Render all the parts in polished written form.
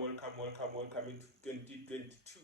welcome into 2022.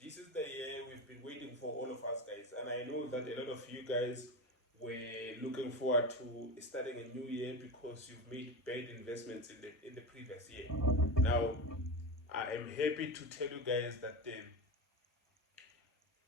This is the year we've been waiting for, all of us guys, and I know that a lot of you guys were looking forward to starting a new year because you've made bad investments in the previous year. Now, I am happy to tell you guys that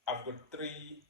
I've got three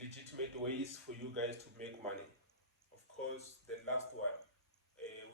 legitimate ways for you guys to make money. Of course, the last one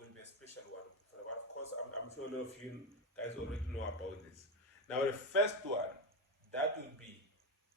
will be a special one. But of course, I'm sure a lot of you guys already know about this. Now, the first one, that will be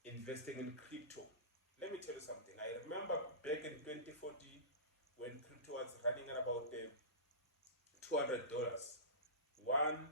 investing in crypto. Let me tell you something. I remember back in 2014 when crypto was running at about $200. One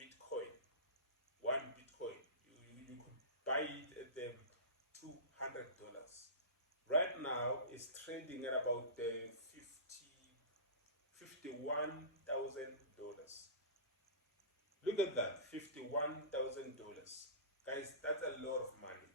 Bitcoin. One Bitcoin. You could buy it at $200. Right now, it's trading at about $51,000. Look at that, $51,000. Guys, that's a lot of money.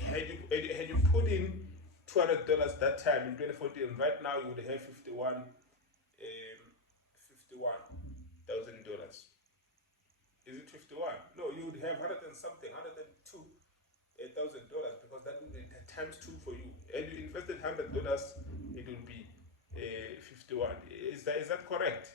Had you put in $200 that time in 2014, right now you would have $51,000. Is it 51? No, you would have 100 and something, $102,000, because that would be times two for you. And you invested $100, it will be 51. Is that correct?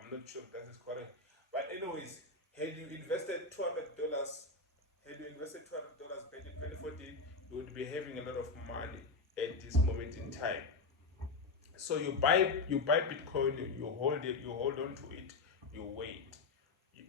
I'm not sure if that is correct. But anyways, had you invested $200 back in 2014, you would be having a lot of money at this moment in time. So you buy Bitcoin, you hold it, you hold on to it, you wait.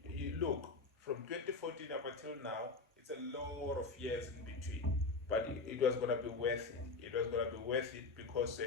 You look, from 2014 up until now, it's a lot of years in between, but it was gonna be worth it. It was gonna be worth it because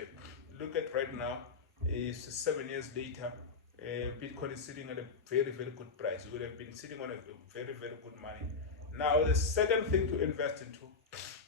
look at right now, it's 7 years later. Bitcoin is sitting at a very, very good price. You would have been sitting on a very, very good money. Now, the second thing to invest into,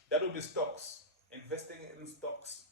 that will be stocks. Investing in stocks.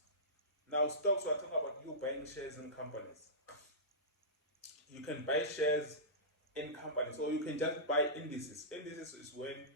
Now, stocks, we're talking about you buying shares in companies. You can buy shares in companies, or you can just buy indices. Indices is when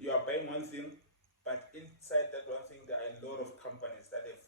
you are buying one thing, but inside that one thing, there are a lot of companies that have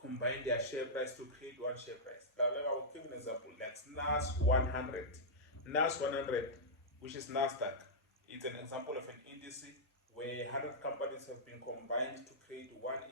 combine their share price to create one share price. Now, I will give an example. Like NAS 100. NAS 100, which is NASDAQ, it's an example of an index where 100 companies have been combined to create one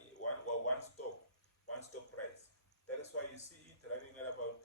stock price. That is why you see it running at about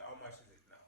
how much is it now?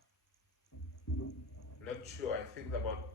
Not sure. I think about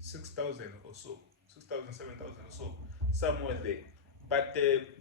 6,000 or so, 6,000, 7,000 or so, somewhere there. But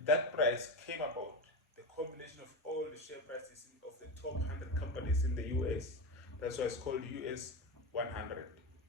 that price came about the combination of all the share prices of the top 100 companies in the US. That's why it's called US 100.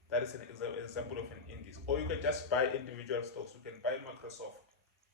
That is an example of an index. Or you can just buy individual stocks. You can buy Microsoft,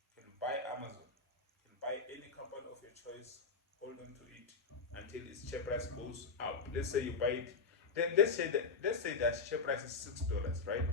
you can buy Amazon, you can buy any company of your choice, hold on to it until its share price goes up. Let's say you buy it. Then let's say that share price is $6, right?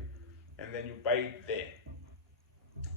And then you buy it there.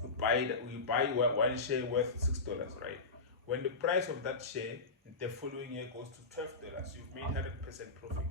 You buy one share worth $6, right? When the price of that share the following year goes to $12, you've made 100% profit.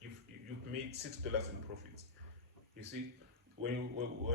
You've made $6 in profits. You see, when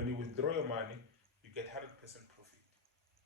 you withdraw your money, you get 100% profit,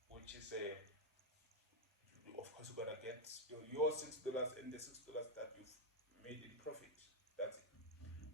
which is of course you're gonna get your $6 and the $6 that you've made in profit. That's it.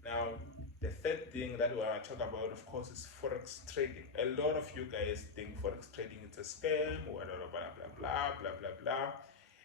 Now, the third thing that we want to talk about, of course, is forex trading. A lot of you guys think forex trading is a scam, or blah blah blah blah blah blah,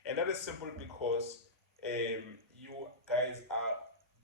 and that is simple because you guys are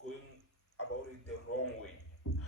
going about it the wrong way.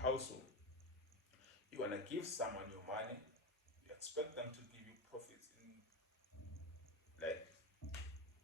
How so? You wanna give someone your money, you expect them to give you profits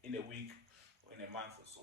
in a week or in a month or so.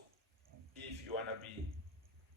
If you wanna be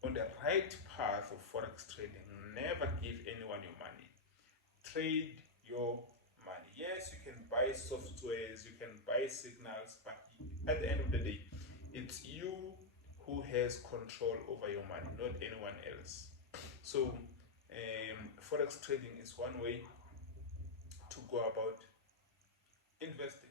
on the right path of forex trading, never give anyone your money. Trade your money. Yes, you can buy softwares, you can buy signals, but at the end of the day, it's you who has control over your money, not anyone else. So, forex trading is one way to go about investing.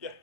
Yeah.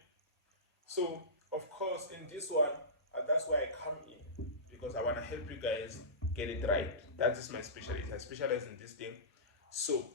So, of course, in this one, that's why I come in, because I want to help you guys get it right. That is my specialty. I specialize in this thing. So,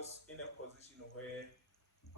course, in a position where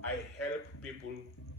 I help people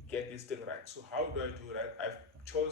get this thing right. So how do I do that? I've chose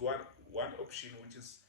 one option, which is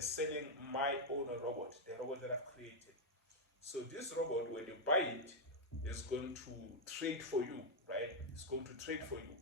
selling my own robot, the robot that I've created. So this robot, when you buy it, is going to trade for you, right? It's going to trade for you.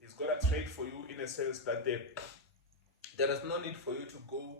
It's gonna trade for you in a sense that there is no need for you to go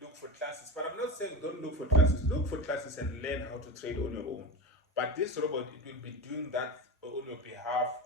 look for classes. But I'm not saying don't look for classes. Look for classes and learn how to trade on your own. But this robot, it will be doing that on your behalf.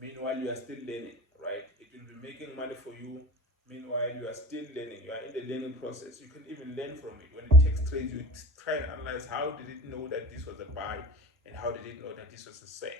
Meanwhile, you are still learning, right? It will be making money for you. Meanwhile, you are still learning. You are in the learning process. You can even learn from it. When it takes trades, you try and analyze how did it know that this was a buy and how did it know that this was a sell.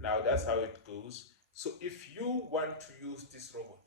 Now that's how it goes. So if you want to use this robot,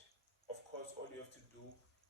of course, all you have to do,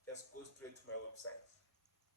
just go straight to my website.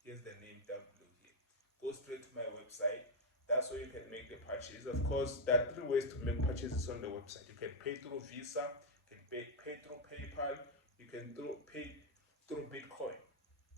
Here's the name down below here. Go straight to my website. That's where you can make the purchase. Of course, there are three ways to make purchases on the website. You can pay through Visa, you can pay through PayPal, you can pay through Bitcoin.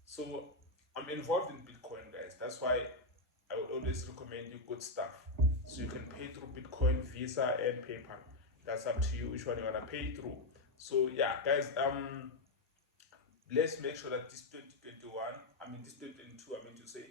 So I'm involved in Bitcoin, guys. That's why I would always recommend you good stuff. So you can pay through Bitcoin, Visa, and PayPal. That's up to you which one you wanna pay through. So yeah, guys, let's make sure that this 2022, I mean to say,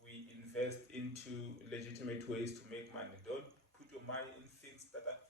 we invest into legitimate ways to make money. Don't put your money in things that are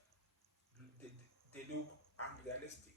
they look unrealistic.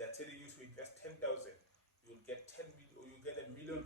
They are telling you to invest 10,000, you'll get 10 million, or you get R1 million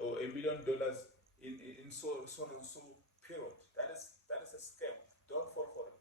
or $1 million in so and so period. That is a scam. Don't fall for it.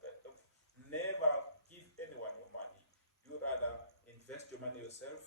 Never give anyone your money. You rather invest your money yourself.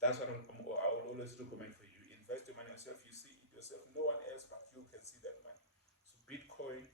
That's what I would always recommend for you. Invest your money yourself. You see it yourself. No one else but you can see that money. So Bitcoin,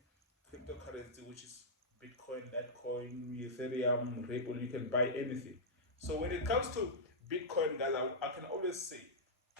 cryptocurrency, which is Bitcoin, Litecoin, Ethereum, Ripple, you can buy anything. So when it comes to Bitcoin, guys, I can always say,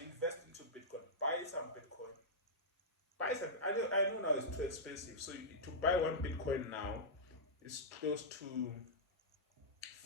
invest into Bitcoin. Buy some Bitcoin. Buy some. I know now it's too expensive. So to buy one Bitcoin now is close to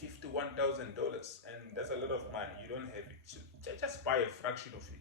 $51,000, and that's a lot of money. You don't have it. Just buy a fraction of it.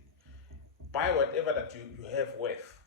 Buy whatever that you have worth.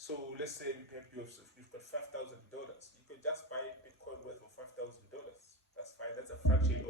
So let's say you've got $5,000. You can just buy Bitcoin worth of $5,000. That's fine. That's a fraction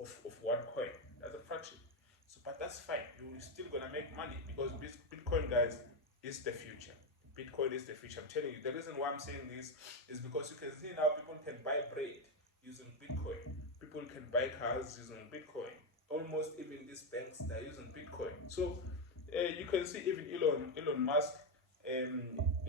of one coin. That's a fraction. So, but that's fine. You're still gonna make money because Bitcoin, guys, is the future. Bitcoin is the future. I'm telling you. The reason why I'm saying this is because you can see now people can buy bread using Bitcoin. People can buy cars using Bitcoin. Almost even these banks, they're using Bitcoin. So you can see even Elon Musk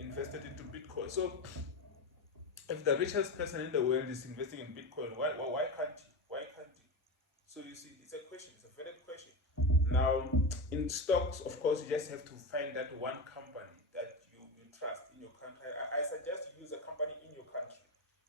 invested into Bitcoin. So if the richest person in the world is investing in Bitcoin, why can't you? Why can't you? So you see, it's a question. It's a valid question. Now, in stocks, of course, you just have to find that one company that you trust in your country. I suggest you use a company in your country.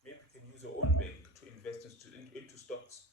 Maybe you can use your own bank to invest into stocks.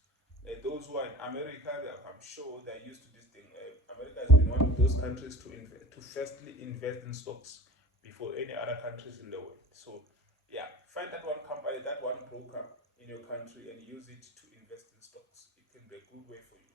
Those who are in America, I'm sure they're used to this thing. America has been one of those countries to firstly invest in stocks before any other countries in the world. So, yeah, find that one company, that one broker in your country, and use it to invest in stocks. It can be a good way for you.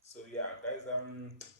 So, yeah, guys,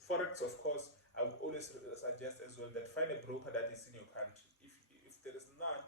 forex, of course, I would always suggest as well that find a broker that is in your country. If there is none,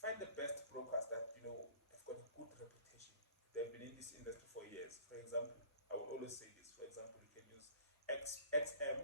find the best brokers that have got a good reputation. They've been in this industry for years. For example, I will always say this. For example, you can use XM,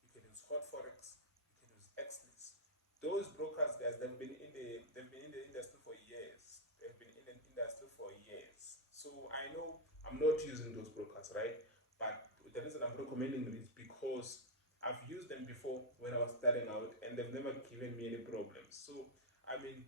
you can use Hot Forex, you can use XLIS. Those brokers, guys, they've been in the industry for years. They've been in the industry for years. So I know I'm not using those brokers, right? But the reason I'm recommending them is because I've used them before when I was starting out, and they've never given me any problems. So I mean,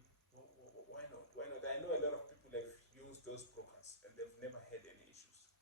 why not? Why not? I know a lot of people have used those brokers and they've never had any issues.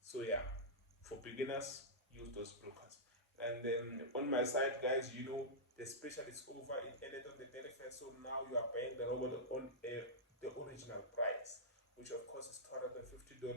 So yeah, for beginners, use those brokers. And then on my side, guys, the special is over. It ended on the 31st, so now you are buying the robot on the original price, which of course is $250,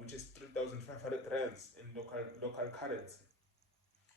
which is 3,500 rands in local currency.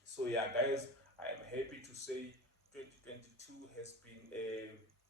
So yeah, guys, I am happy to say 2022 has been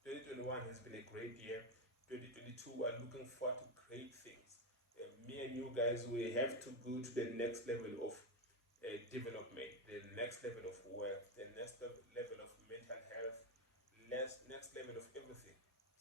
2021 has been a great year. 2022, we're looking forward to great things. Me and you guys, we have to go to the next level of development, the next level of wealth, the next level of mental health, next level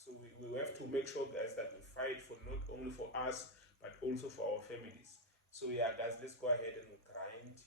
So we have to make sure, guys, that we fight for not only for us, but also for our families. So yeah, guys, let's go ahead and grind.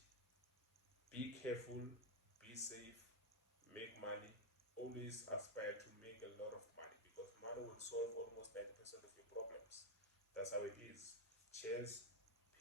Be careful, be safe, make money. Always aspire to make a lot of money, because money will solve almost 90% of your problems. That's how it is. Cheers,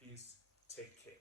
peace, take care.